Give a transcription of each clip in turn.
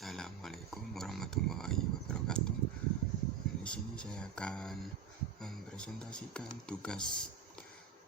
Assalamualaikum warahmatullahi wabarakatuh. Di sini saya akan mempresentasikan tugas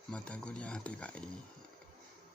mata kuliah TKI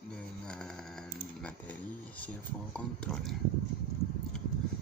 dengan materi servo control.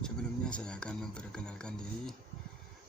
Sebelumnya saya akan memperkenalkan diri.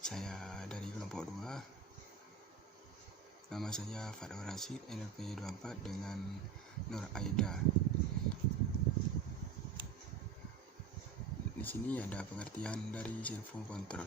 Saya dari kelompok 2. Nama saya Fadwa Rashid, NRP 24 dengan Nur Aida. Di sini ada pengertian dari servo control.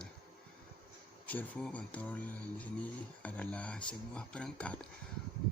Servo control di sini adalah sebuah perangkat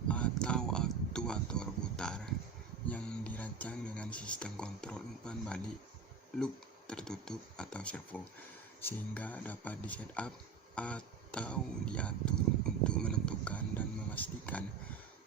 atau aktuator putar yang dirancang dengan sistem kontrol umpan balik loop tertutup atau servo, sehingga dapat di setup atau diatur untuk menentukan dan memastikan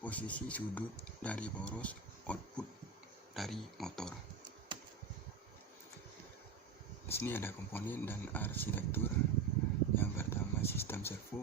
posisi sudut dari poros output dari motor. Di sini ada komponen dan arsitektur. Yang pertama, sistem servo.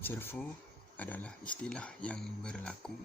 Servo adalah istilah yang berlaku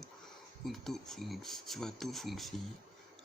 untuk suatu fungsi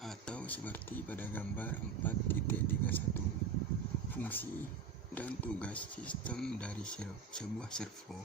atau seperti pada gambar 4.31. Fungsi dan tugas sistem dari sebuah servo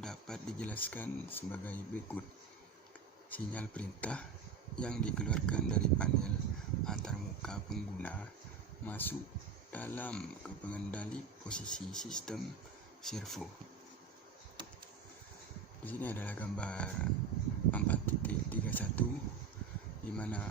dapat dijelaskan sebagai berikut. Sinyal perintah yang dikeluarkan dari panel antarmuka pengguna masuk dalam ke pengendali posisi sistem servo. Di sini adalah gambar 4.31 di mana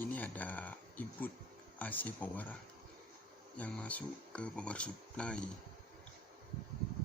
ini ada input AC power yang masuk ke power supply.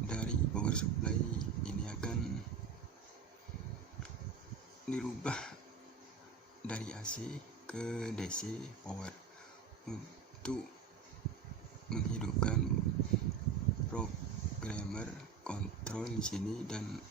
Dari power supply ini akan dirubah dari AC ke DC power untuk menghidupkan programmer control di sini dan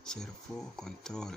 servo control.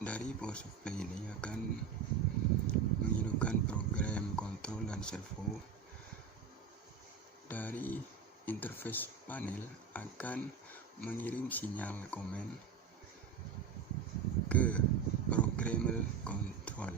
Dari power supply ini akan menghidupkan program control dan servo. Dari interface panel akan mengirim sinyal komen ke programmer control.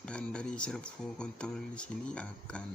Dan dari servo control di sini akan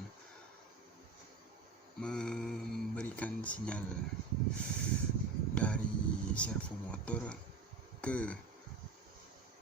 memberikan sinyal dari servo motor ke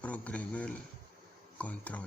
programmer control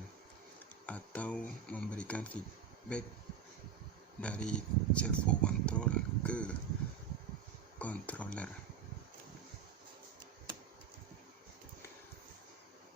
atau memberikan feedback dari servo control ke controller.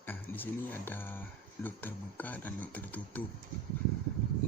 Nah, di sini ada loop terbuka dan loop tertutup.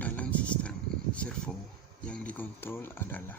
Dalam sistem servo, yang dikontrol adalah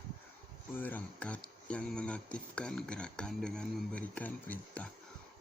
perangkat yang mengaktifkan gerakan dengan memberikan perintah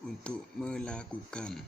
untuk melakukan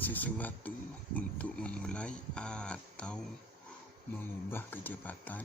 sesuatu, untuk memulai atau mengubah kecepatan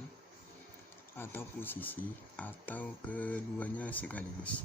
atau posisi atau keduanya sekaligus.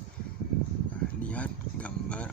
Nah, lihat gambar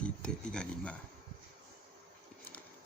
4.35.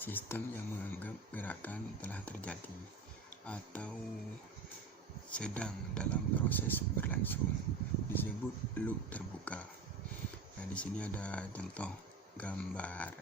Sistem yang menganggap gerakan telah terjadi atau sedang dalam proses berlangsung disebut loop terbuka. Nah, di sini ada contoh gambar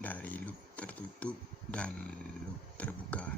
dari loop tertutup dan loop terbuka.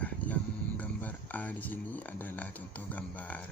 Nah, yang gambar A di sini adalah contoh gambar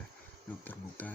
loop terbuka,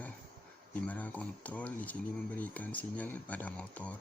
di mana kontrol di sini memberikan sinyal pada motor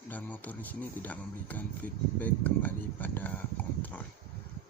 dan motor di sini tidak memberikan feedback kembali pada kontrol.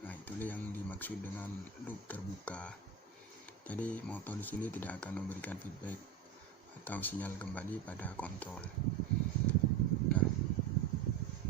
Nah, itulah yang dimaksud dengan loop terbuka. Jadi motor di sini tidak akan memberikan feedback atau sinyal kembali pada kontrol. Nah,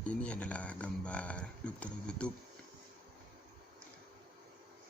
ini adalah gambar loop tertutup.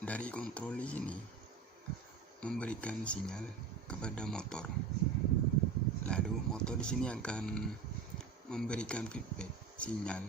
Dari kontrol di sini memberikan sinyal kepada motor. Lalu motor di sini akan memberikan feedback sinyal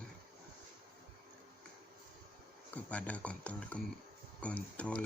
kepada kontrol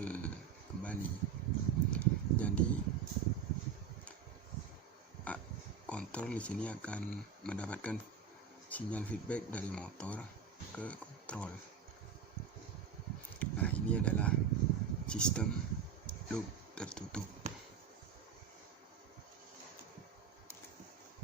kembali. Jadi kontrol di sini akan mendapatkan sinyal feedback dari motor ke kontrol. Nah, ini adalah sistem loop tertutup.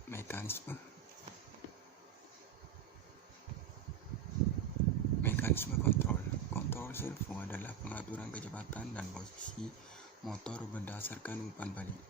Mekanisme Mekanisme kontrol. Kontrol servo adalah pengaturan kecepatan dan posisi motor berdasarkan umpan balik.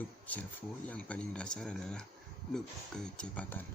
Loop servo yang paling dasar adalah loop kecepatan.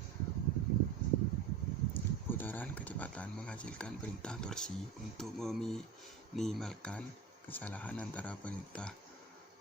Putaran kecepatan menghasilkan perintah torsi untuk meminimalkan kesalahan antara perintah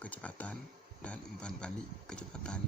kecepatan dan umpan balik kecepatan.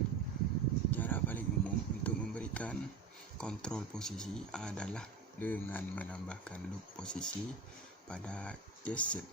Cara paling umum untuk memberikan kontrol posisi adalah dengan menambahkan loop posisi pada cassette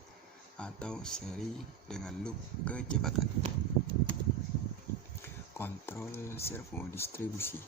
atau seri dengan loop kecepatan. Kontrol servo distribusi.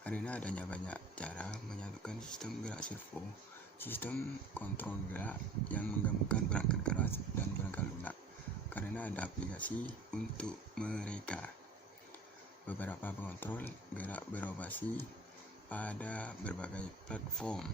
Karena adanya banyak cara menyatukan sistem gerak servo, sistem kontrol gerak yang menggabungkan perangkat keras dan perangkat lunak, karena ada aplikasi untuk mereka. Beberapa pengontrol gerak beroperasi pada berbagai platform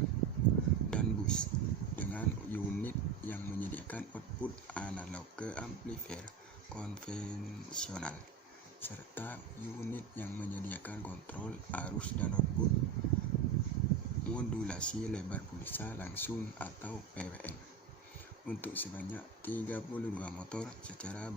dan bus dengan unit yang menyediakan output analog ke amplifier konvensional, serta unit yang menyediakan kontrol arus dan output modulasi lebar pulsa langsung atau PWM untuk sebanyak 32 motor secara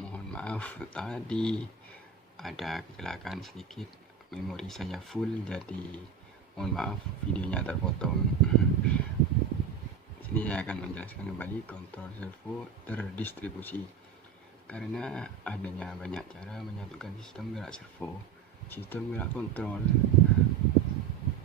mohon maaf, tadi ada kecelakaan sedikit, memori saya full, jadi mohon maaf videonya terpotong. Sini saya akan menjelaskan kembali kontrol servo terdistribusi. Karena adanya banyak cara menyatukan sistem gerak servo, sistem gerak kontrol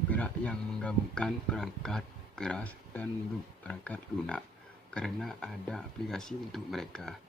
gerak yang menggabungkan perangkat keras dan perangkat lunak, karena ada aplikasi untuk mereka.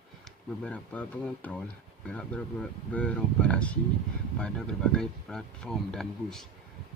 Beberapa pengontrol gerak beroperasi pada berbagai platform dan bus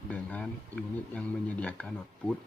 dengan unit yang menyediakan output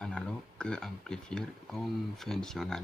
analog ke amplifier konvensional,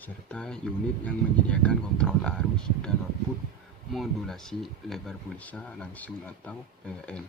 serta unit yang menyediakan kontrol arus dan output modulasi lebar pulsa langsung atau PWM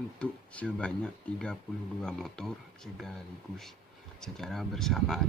untuk sebanyak 32 motor sekaligus secara bersamaan.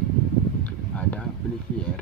Ada amplifier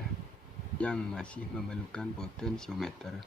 yang masih memerlukan potensiometer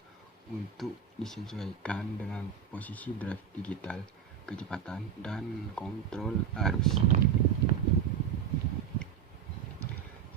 untuk disesuaikan dengan posisi drive digital, kecepatan, dan kontrol arus.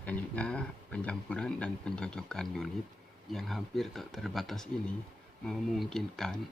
Selanjutnya, pencampuran dan pencocokan unit yang hampir tak terbatas ini memungkinkan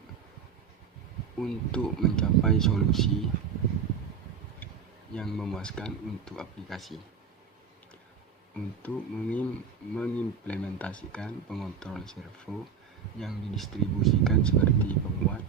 untuk mencapai solusi yang memuaskan untuk aplikasi. Untuk mengimplementasikan pengontrol servo yang didistribusikan seperti pembuat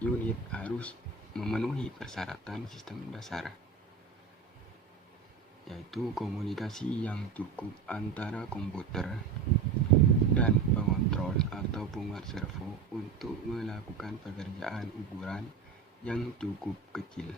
unit harus memenuhi persyaratan sistem dasar, yaitu komunikasi yang cukup antara komputer dan pengontrol atau penguat servo untuk melakukan pekerjaan ukuran yang cukup kecil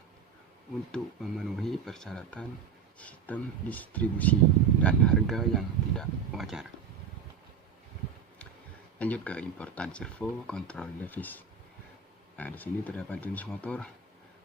untuk memenuhi persyaratan sistem distribusi dan harga yang tidak wajar. Lanjut ke importan servo control device. Nah, di sini terdapat jenis motor.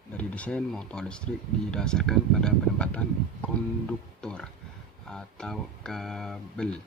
Dari desain, motor listrik didasarkan pada penempatan konduktor atau kabel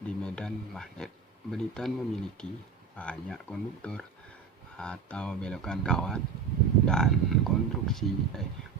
di medan magnet. Belitan memiliki banyak konduktor atau belokan kawat dan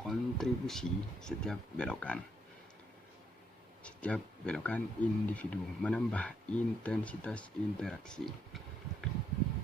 kontribusi setiap belokan. Setiap belokan individu menambah intensitas interaksi.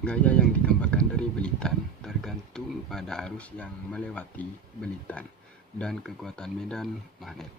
Gaya yang ditambahkan dari belitan tergantung pada arus yang melewati belitan dan kekuatan medan magnet.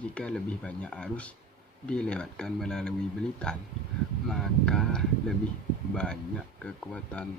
Jika lebih banyak arus dilewatkan melalui belitan, maka lebih banyak kekuatan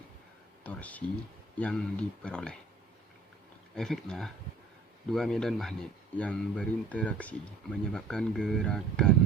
torsi yang diperoleh. Efeknya, dua medan magnet yang berinteraksi menyebabkan gerakan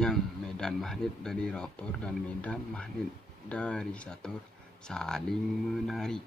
yang medan magnet dari rotor dan medan magnet dari stator saling menarik.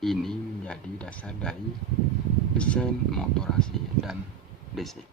Ini menjadi dasar dari desain motor AC dan DC.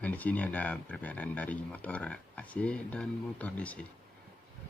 Nah, di sini ada perbedaan dari motor AC dan motor DC.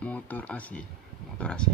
Motor AC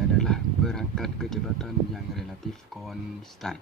adalah perangkat kecepatan yang relatif konstan.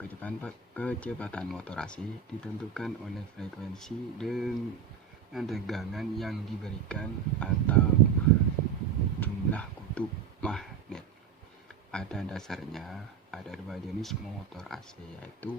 Kecepatan motor AC ditentukan oleh frekuensi dengan tegangan yang diberikan atau jumlah kutub magnet pada dasarnya ada dua jenis motor AC, yaitu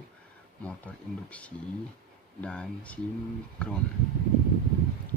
motor induksi dan sinkron.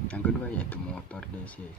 Yang kedua yaitu motor DC.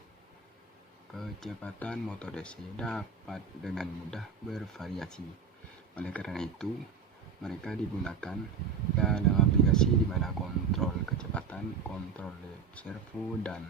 Kecepatan motor DC dapat dengan mudah bervariasi. Oleh karena itu, mereka digunakan dalam aplikasi di mana kontrol kecepatan, kontrol servo, dan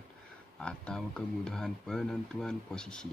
atau kebutuhan penentuan posisi.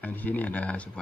Nah, di sini ada satu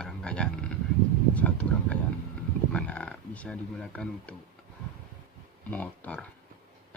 rangkaian di mana bisa digunakan untuk motor.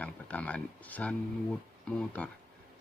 Yang pertama, Sunwood motor,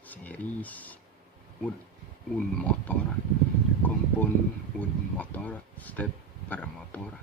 series Wood motor, compound Wood motor, stepper motor,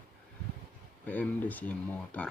PMDC motor.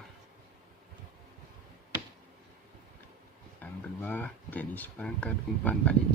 Yang kedua, jenis perangkat umpan balik.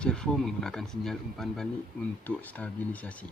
Servo menggunakan sinyal umpan balik untuk stabilisasi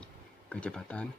kecepatan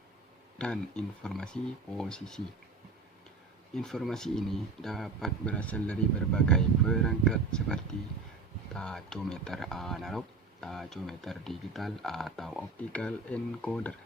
dan informasi posisi. Informasi ini dapat berasal dari berbagai perangkat seperti tachometer analog, tachometer digital atau optical encoder,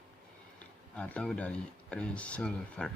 atau dari resolver.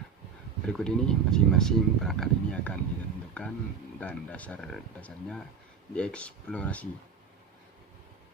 Berikut ini masing-masing perangkat ini akan ditentukan dan dasarnya dieksplorasi.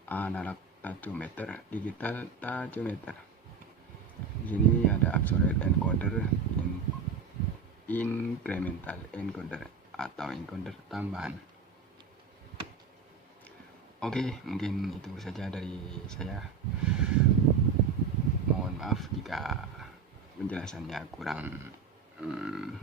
Analog tachometer, digital tachometer. Di sini ada absolute encoder, incremental encoder atau encoder tambahan. Oke, mungkin itu saja dari saya. Mohon maaf jika penjelasannya kurang,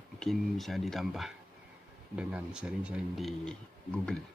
mungkin bisa ditambah dengan sering-sering di Google.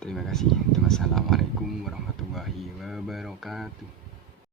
Terima kasih. Assalamualaikum warahmatullahi wabarakatuh.